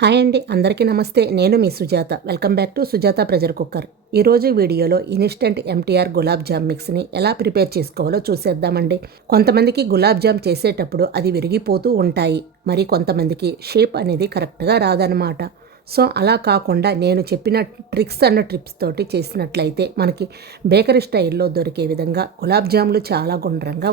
Hi అండి, అందరికీ నమస్తే. నేను మీ Sujatha. Welcome back to Sujatha pressure cooker. ఈరోజు వీడియోలో ఇన్స్టెంట్ ఎంటీఆర్ గులాబ్ జామ్ మిక్స్ని ఎలా ప్రిపేర్ చేసుకోవాలో చూసేద్దామండి. కొంతమందికి గులాబ్ జామ్ చేసేటప్పుడు అది విరిగిపోతూ ఉంటాయి, మరి కొంతమందికి షేప్ అనేది కరెక్ట్గా రాదనమాట. సో అలా కాకుండా నేను చెప్పిన ట్రిక్స్ అండ్ టిప్స్ తోటి చేసినట్లయితే మనకి బేకరీ స్టైల్లో దొరికే విధంగా గులాబ్ జాములు చాలా గుండ్రంగా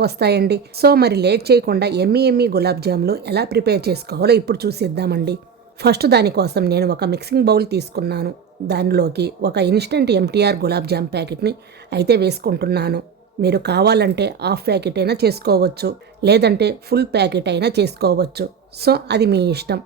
వస్తాయండి. సో మరి లేట్ చేయకుండా ఎమ్మి గులాబ్ జాములు ఎలా ప్రిపేర్ చేసుకోవాలో ఇప్పుడు చూసేద్దామండి. ఫస్ట్ దానికోసం నేను ఒక మిక్సింగ్ బౌల్ తీసుకున్నాను. దానిలోకి ఒక ఇన్స్టెంట్ ఎంటీఆర్ గులాబ్ జామ్ ప్యాకెట్ని అయితే వేసుకుంటున్నాను. మీరు కావాలంటే హాఫ్ ప్యాకెట్ అయినా చేసుకోవచ్చు, లేదంటే ఫుల్ ప్యాకెట్ అయినా చేసుకోవచ్చు. సో అది మీ ఇష్టం.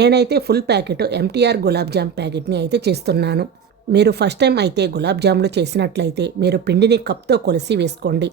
నేనైతే full packet MTR gulab jam ప్యాకెట్ని అయితే చేస్తున్నాను. మీరు ఫస్ట్ టైం అయితే గులాబ్ జాములు చేసినట్లయితే మీరు పిండిని కప్తో కొలిసి వేసుకోండి.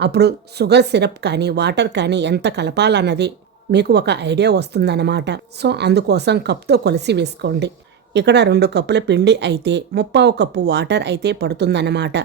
అప్పుడు షుగర్ సిరప్ కానీ వాటర్ కానీ ఎంత కలపాలన్నది మీకు ఒక ఐడియా వస్తుందన్నమాట. సో అందుకోసం కప్తో కొలిసి వేసుకోండి. ఇక్కడ 2 కప్పుల పిండి అయితే 3/4 కప్పు వాటర్ అయితే పడుతుందన్నమాట.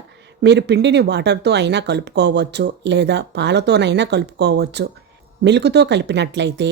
మీరు పిండిని వాటర్తో అయినా కలుపుకోవచ్చు, లేదా పాలతోనైనా కలుపుకోవచ్చు. మిల్క్తో కలిపినట్లయితే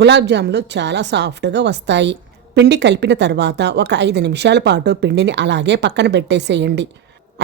గులాబ్ జాములు చాలా సాఫ్ట్గా వస్తాయి. పిండి కలిపిన తర్వాత ఒక 5 నిమిషాల పాటు పిండిని అలాగే పక్కన పెట్టేసేయండి.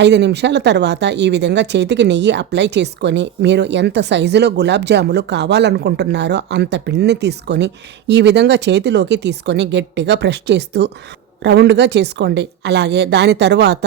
5 నిమిషాల తర్వాత ఈ విధంగా చేతికి నెయ్యి అప్లై చేసుకొని మీరు ఎంత సైజులో గులాబ్ జాములు కావాలనుకుంటున్నారో అంత పిండిని తీసుకొని ఈ విధంగా చేతిలోకి తీసుకొని గట్టిగా ప్రెస్ చేస్తూ రౌండ్గా చేసుకోండి. అలాగే దాని తర్వాత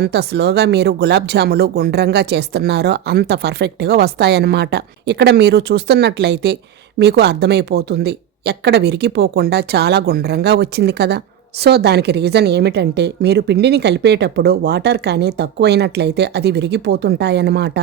ఎంత స్లోగా మీరు గులాబ్ జాములు గుండ్రంగా చేస్తున్నారో అంత పర్ఫెక్ట్గా వస్తాయన్నమాట. ఇక్కడ మీరు చూస్తున్నట్లయితే మీకు అర్థమైపోతుంది, ఎక్కడ విరిగిపోకుండా చాలా గుండ్రంగా వచ్చింది కదా. సో దానికి రీజన్ ఏమిటంటే మీరు పిండిని కలిపేటప్పుడు వాటర్ కానీ తక్కువైనట్లయితే అది విరిగిపోతుంటాయన్నమాట.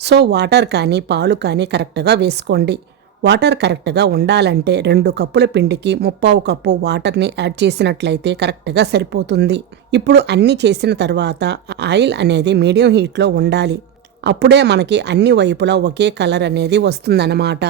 సో వాటర్ కానీ పాలు కానీ కరెక్ట్గా వేసుకోండి. వాటర్ కరెక్ట్గా ఉండాలంటే 2 కప్పుల పిండికి 3/4 కప్పు వాటర్ని యాడ్ చేసినట్లయితే కరెక్ట్గా సరిపోతుంది. ఇప్పుడు అన్నీ చేసిన తర్వాత ఆయిల్ అనేది మీడియం హీట్లో ఉండాలి. అప్పుడే మనకి అన్ని వైపులా ఒకే కలర్ అనేది వస్తుందన్నమాట.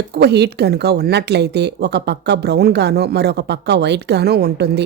ఎక్కువ హీట్ కనుక ఉన్నట్లయితే ఒక పక్క బ్రౌన్ గాను మరొక పక్క వైట్ గాను ఉంటుంది.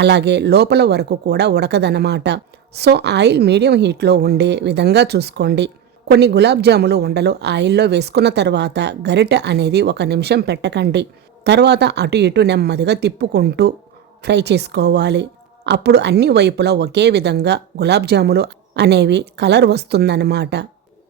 అలాగే లోపల వరకు కూడా ఉడకదన్నమాట. సో ఆయిల్ మీడియం హీట్లో ఉండే విధంగా చూసుకోండి. కొన్ని గులాబ్ జాములు ఉండలు ఆయిల్లో వేసుకున్న తర్వాత గరిటె అనేది 1 నిమిషం పెట్టకండి. తర్వాత అటు ఇటు నెమ్మదిగా తిప్పుకుంటూ ఫ్రై చేసుకోవాలి. అప్పుడు అన్ని వైపులా ఒకే విధంగా గులాబ్ జాములు అనేవి కలర్ వస్తుందన్నమాట.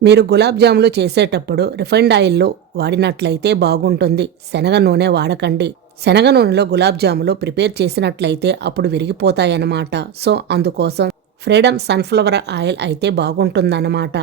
మీరు గులాబ్ జాములు చేసేటప్పుడు రిఫైండ్ ఆయిల్లో వాడినట్లయితే బాగుంటుంది. శనగ నూనె వాడకండి. శనగ నూనెలో గులాబ్ జాములు ప్రిపేర్ చేసినట్లయితే అప్పుడు విరిగిపోతాయన్నమాట. సో అందుకోసం ఫ్రీడమ్ సన్ఫ్లవర్ ఆయిల్ అయితే బాగుంటుందన్నమాట.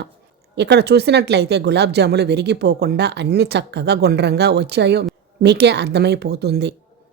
ఇక్కడ చూసినట్లయితే గులాబ్ జాములు విరిగిపోకుండా అన్ని చక్కగా గుండ్రంగా వచ్చాయో మీకే అర్థమైపోతుంది.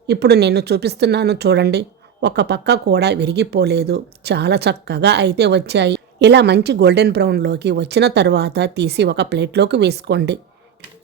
ఇప్పుడు నేను చూపిస్తున్నాను చూడండి, ఒక పక్క కూడా విరిగిపోలేదు, చాలా చక్కగా అయితే వచ్చాయి. ఇలా మంచి గోల్డెన్ బ్రౌన్లోకి వచ్చిన తర్వాత తీసి ఒక ప్లేట్లోకి వేసుకోండి.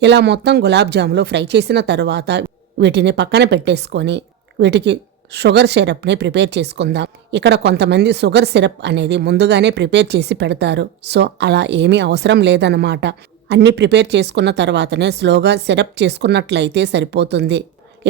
ఇలా మొత్తం గులాబ్ జాములు ఫ్రై చేసిన తర్వాత వీటిని పక్కన పెట్టేసుకొని వీటికి షుగర్ సిరప్ని ప్రిపేర్ చేసుకుందాం. ఇక్కడ కొంతమంది షుగర్ సిరప్ అనేది ముందుగానే ప్రిపేర్ చేసి పెడతారు. సో అలా ఏమీ అవసరం లేదన్నమాట. అన్నీ ప్రిపేర్ చేసుకున్న తర్వాతనే స్లోగా సిరప్ చేసుకున్నట్లయితే సరిపోతుంది.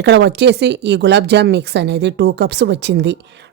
ఇక్కడ వచ్చేసి ఈ గులాబ్ జామ్ మిక్స్ అనేది 2 కప్స్ వచ్చింది.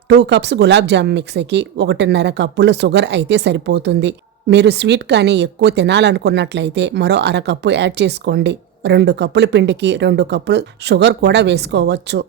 2 కప్స్ గులాబ్ జామ్ మిక్స్కి 1.5 కప్పుల షుగర్ అయితే సరిపోతుంది. మీరు స్వీట్ కానీ ఎక్కువ తినాలనుకున్నట్లయితే మరో 1/2 కప్పు యాడ్ చేసుకోండి. 2 కప్పుల పిండికి 2 కప్పులు షుగర్ కూడా వేసుకోవచ్చు.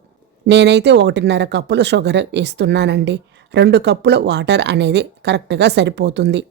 నేనైతే 1.5 కప్పుల షుగర్ వేస్తున్నానండి. 2 కప్పుల వాటర్ అనేది కరెక్ట్గా సరిపోతుంది.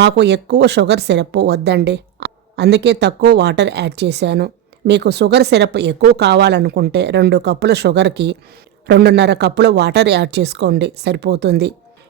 మాకు ఎక్కువ షుగర్ సిరప్ వద్దండి, అందుకే తక్కువ వాటర్ యాడ్ చేశాను. మీకు షుగర్ సిరప్ ఎక్కువ కావాలనుకుంటే 2 కప్పుల షుగర్కి 2.5 కప్పుల వాటర్ యాడ్ చేసుకోండి, సరిపోతుంది.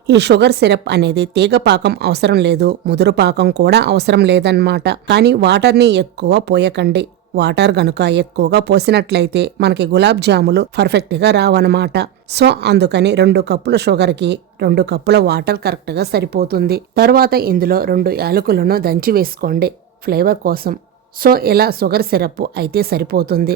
ఈ షుగర్ సిరప్ అనేది తీగ పాకం అవసరం లేదు, ముదురు పాకం కూడా అవసరం లేదన్నమాట. కానీ వాటర్ని ఎక్కువ పోయకండి. వాటర్ గనుక ఎక్కువగా పోసినట్లయితే మనకి గులాబ్ జాములు పర్ఫెక్ట్గా రావన్నమాట. సో అందుకని 2 కప్పుల షుగర్కి 2 కప్పుల వాటర్ కరెక్ట్గా సరిపోతుంది. తర్వాత ఇందులో 2 యాలకులను దంచి వేసుకోండి ఫ్లేవర్ కోసం. సో ఇలా షుగర్ సిరప్ అయితే సరిపోతుంది.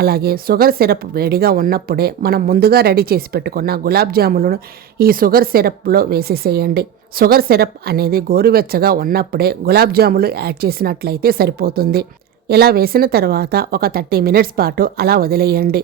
అలాగే షుగర్ సిరప్ వేడిగా ఉన్నప్పుడే మనం ముందుగా రెడీ చేసి పెట్టుకున్న గులాబ్ జాములను ఈ షుగర్ సిరప్లో వేసేసేయండి. షుగర్ సిరప్ అనేది గోరువెచ్చగా ఉన్నప్పుడే గులాబ్ జాములు యాడ్ చేసినట్లయితే సరిపోతుంది. ఇలా వేసిన తర్వాత ఒక 30 మినిట్స్ పాటు అలా వదిలేయండి.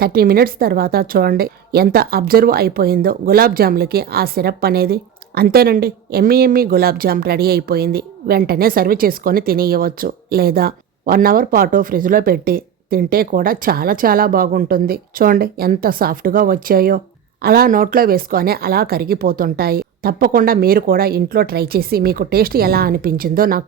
30 మినిట్స్ తర్వాత చూడండి ఎంత అబ్జర్వ్ అయిపోయిందో గులాబ్ జాములకి ఆ సిరప్ అనేది. అంతేనండి, ఎమ్మి గులాబ్ జామ్ రెడీ అయిపోయింది. వెంటనే సర్వ్ చేసుకొని తినేయవచ్చు, లేదా 1 అవర్ పాటు ఫ్రిడ్జ్లో పెట్టి తింటే కూడా చాలా చాలా బాగుంటుంది. చూడండి ఎంత సాఫ్ట్గా వచ్చాయో. అలా నోట్లో వేసుకొని అలా కరిగిపోతుంటాయి. తప్పకుండా మీరు కూడా ఇంట్లో ట్రై చేసి మీకు టేస్ట్ ఎలా అనిపించిందో నాకు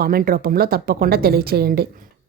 కామెంట్ రూపంలో తప్పకుండా తెలియచేయండి.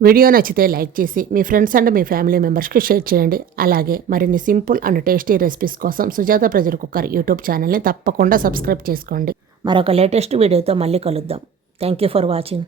వీడియో నచ్చితే లైక్ చేసి మీ ఫ్రెండ్స్ అండ్ మీ ఫ్యామిలీ మెంబర్స్కి షేర్ చేయండి. అలాగే మరిన్ని సింపుల్ అండ్ టేస్టీ రెసిపీస్ కోసం సుజాత ప్రెజర్ కుక్కర్ యూట్యూబ్ ఛానల్ని తప్పకుండా సబ్స్క్రైబ్ చేసుకోండి. మరొక లేటెస్ట్ వీడియోతో మళ్ళీ కలుద్దాం. Thank you for watching.